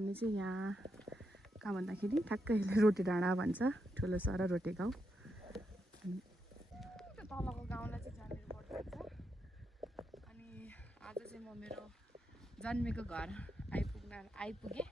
हामी चाहिँ यहाँ कहाँ भन्दाखेरि ठ्याक्कै रोटे डाँडा भन्छ, ठुलो सर रोटे गाउँ। तलको गाउँलाई चाहिँ जन्मेर पर्छ। अनि आज चाहिँ म मेरो जन्मेको घर आइपुगेँ।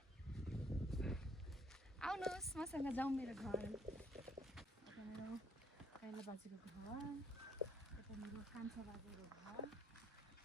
आउनुहोस् मसँग जाउँ मेरो घर। यता मेरो काइला बाजेको घर, यता मेरो कान्छा बाजेको घर,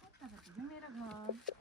उतापट्टि चाहिँ मेरो घर।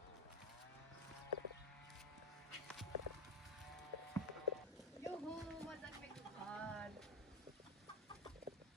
यो हो म जन्मेको घर।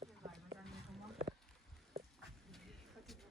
यो घरमा जन्मेको म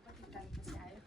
कति टाइमपछि आयो।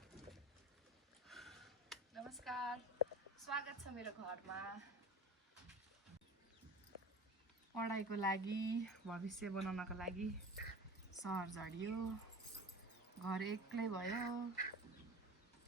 नमस्कार, स्वागत छ मेरो घरमा। पढाइको लागि, भविष्य बनाउनको लागि सहर झरियो, घर एक्लै भयो।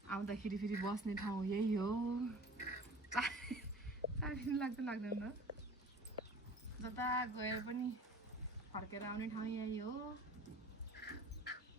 आउँदाखेरि फेरि बस्ने ठाउँ यही हो। चाबी लाग्दैन त। जता गएर पनि फर्केर आउने ठाउँ यही हो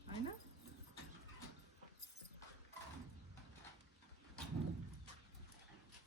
हैन?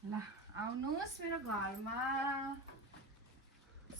ल आउनुहोस् मेरो घरमा,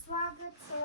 स्वागत छ।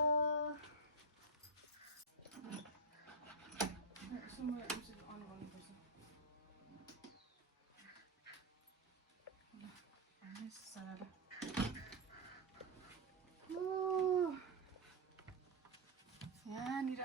यहाँनिर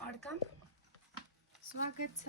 अड्कम स्वागत छ।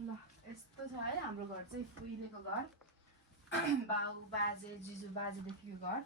ल यस्तो छ है हाम्रो घर चाहिँ, उहिलेको घर। बाउ बाजे जिजु बाजेदेखिको घर।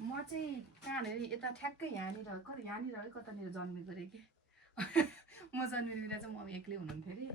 म चाहिँ कहाँनिर यता ठ्याक्कै यहाँनिर है कतानिर जन्मेको अरे कि। म जन्मिने बेला चाहिँ म एक्लै हुनुहुन्थ्यो अरे,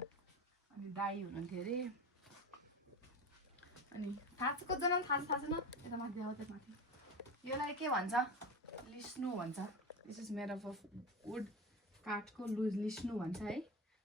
अनि दाई हुनुहुन्थ्यो अरे। अनि थाहा जनाले थाहा छैन। यता माथि देखाउ, त्यहाँ माथि योलाई के भन्छ? लिस्नु भन्छ। This is made of would, काठको लिस्नु भन्छ है।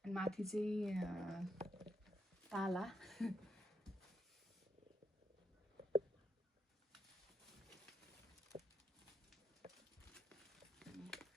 अनि माथि चाहिँ ताला।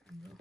हाम्रो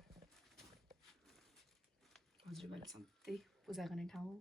हजुरबाले सधैँ पूजा गर्ने ठाउँ।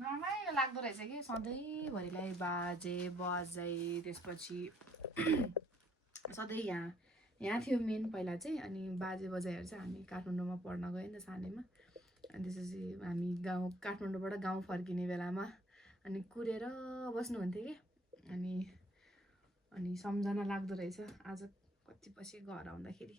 रमाइलो लाग्दो रहेछ कि सधैँभरिलाई बाजे बजाइ। त्यसपछि सधैँ यहाँ थियो मेन पहिला चाहिँ। अनि बाजे बजाइहरू चाहिँ हामी काठमाडौँमा पढ्न गयो नि त सानैमा। अनि त्यसपछि हामी काठमाडौँबाट गाउँ फर्किने बेलामा अनि कुरेर बस्नुहुन्थ्यो कि। अनि सम्झना लाग्दो रहेछ आज कति पछि घर आउँदाखेरि।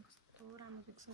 कस्तो राम्रो देख्छ।